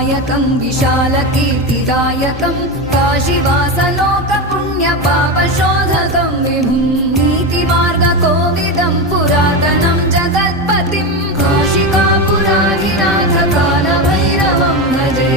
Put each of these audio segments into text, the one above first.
विनायकं विशालकीर्तिदायकं काशीवासलोकपुण्यपापशोधकं विभुं नीतिमार्गकोविदं पुरातनं जगत्पतिं काशिकापुराधिनाथ कालभैरवं भजे।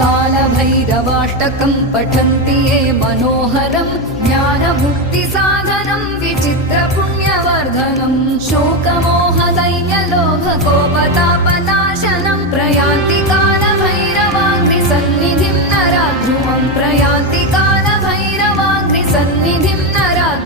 कालभैरवाष्टकं पठ